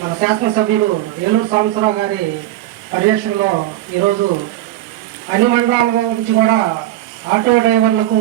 మన శాసనసభ్యులు ఏలూరు సాంబశివరావు గారి పర్యవేక్షణలో ఈరోజు అన్ని మండలాల నుంచి కూడా ఆటో డ్రైవర్లకు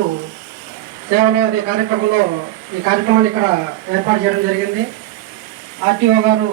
సేవలు అనే కార్యక్రమంలో ఈ కార్యక్రమాన్ని ఇక్కడ ఏర్పాటు చేయడం జరిగింది. ఆర్టీఓ గారు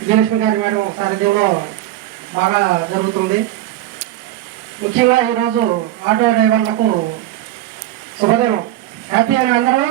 విజయలక్ష్మి గారి మేడం సారథ్యంలో బాగా జరుగుతుంది. ముఖ్యంగా ఈరోజు ఆటో డ్రైవర్లకు శుభదినం. హ్యాపీ అని అందరూ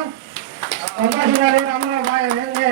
సంతోషంగా అందరూ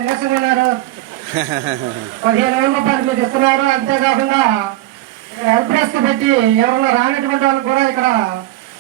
నేర్చుకున్నారు. 15,000 రూపాయలు మీకు ఇస్తున్నారు. అంతేకాకుండా హెల్ప్ డెస్క్ పెట్టి ఎవరన్నా రానటువంటి వాళ్ళు కూడా ఇక్కడ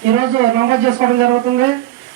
ఈరోజు నమోదు చేసుకోవడం జరుగుతుంది.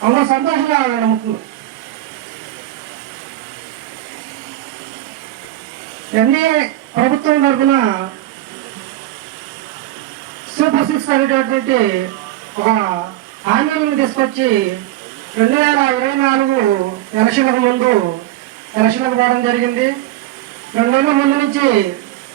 అందరూ సంతోషంగా నమ్ముతుంది. ఎన్డీఏ ప్రభుత్వం తరఫున సూపర్ 6 అనేటటువంటి ఒక హామీలను తీసుకొచ్చి 2024 ఎలక్షన్లకు పోవడం జరిగింది. 2 నెలల ముందు నుంచి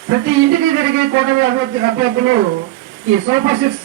ప్రతి ఇంటికి తిరిగి కూటమి అభ్యర్థులు ఈ సూపర్ 6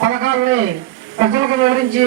పథకాలని ప్రజలకు వివరించి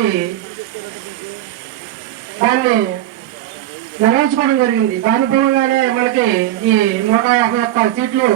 దాన్ని నిర్వహించుకోవడం జరిగింది. దాని పూర్వంగానే మనకి ఈ 151 సీట్లు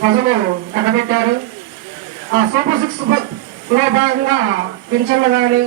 ప్రజలు కట్టబెట్టారు. ఆ సూపర్ 6 లో భాగంగా పింఛన్లు కానీ,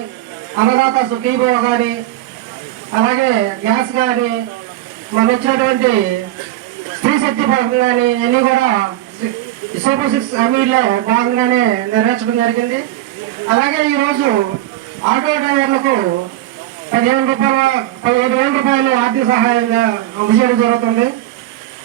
అన్నదాత సుఖీభవ కానీ, అలాగే గ్యాస్ కానీ, మనం వచ్చినటువంటి స్త్రీ శక్తి పథకం కానీ అన్నీ కూడా సూపర్ 6 హామీల్లో భాగంగానే నెరవేర్చడం జరిగింది. అలాగే ఈరోజు ఆటో డ్రైవర్లకు 15,000 రూపాయలు ఆర్థిక సహాయంగా అందజేయడం జరుగుతుంది.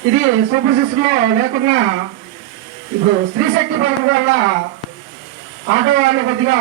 ఇది సూపర్ 6 లో లేకుండా ఇప్పుడు స్త్రీ శక్తి పథకం వల్ల ఆటో వాళ్ళు కొద్దిగా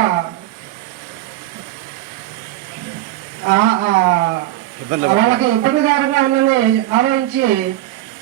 వాళ్ళకి ఇబ్బందికరంగా ఉందని ఆలోచించి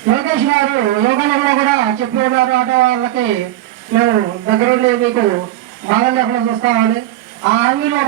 లోకేష్ గారు యోగానంలో కూడా చెప్పి ఉన్నారు, ఆటో వాళ్ళకి మేము దగ్గరుండి మీకు బాధ లేకుండా చూస్తామని. ఆ హామీలో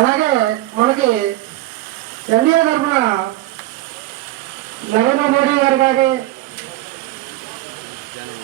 అలాగే మనకి ఎన్డీఏ తరఫున నరేంద్ర మోడీ గారు కానీ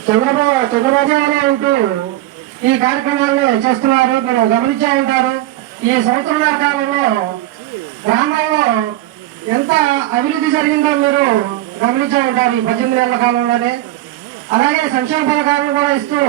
చంద్రబాబు ఉంటూ ఈ కార్యక్రమాన్ని చేస్తున్నారు. మీరు గమనించే ఉంటారు. ఈ సంవత్సరాల కాలంలో గ్రామాల్లో ఎంత అభివృద్ధి జరిగిందో మీరు గమనించే ఉంటారు ఈ 18 నెలల కాలంలోనే. అలాగే సంక్షేమ పథకాలను కూడా ఇస్తూ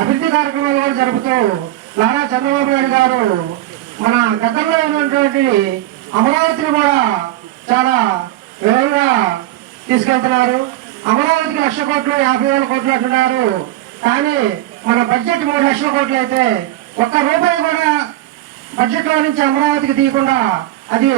అభివృద్ధి కార్యక్రమాలు కూడా జరుపుతూ నారా చంద్రబాబు నాయుడు గారు మన గతంలో ఉన్నటువంటి అమరావతిని కూడా చాలా వేగంగా తీసుకెళ్తున్నారు. అమరావతికి 1,00,000 కోట్లు 50,000 కోట్లు అంటున్నారు. కానీ మన బడ్జెట్ 3 లక్షల కోట్లు అయితే ₹1 కూడా బడ్జెట్ లో నుంచి అమరావతికి తీయకుండా అది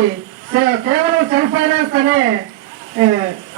కేవలం సెల్ఫ్ ఫైనాన్స్ అనే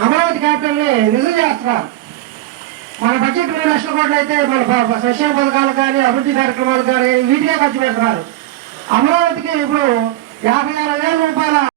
అమరావతి క్యాపిటల్ ని నిజం చేస్తున్నారు. మన బడ్జెట్ 3 లక్షల కోట్లు అయితే మన సంక్షేమ పథకాలు కానీ, అభివృద్ధి కార్యక్రమాలు కానీ వీటికే ఖర్చు పెడుతున్నారు. అమరావతికి ఇప్పుడు 56,000 రూపాయల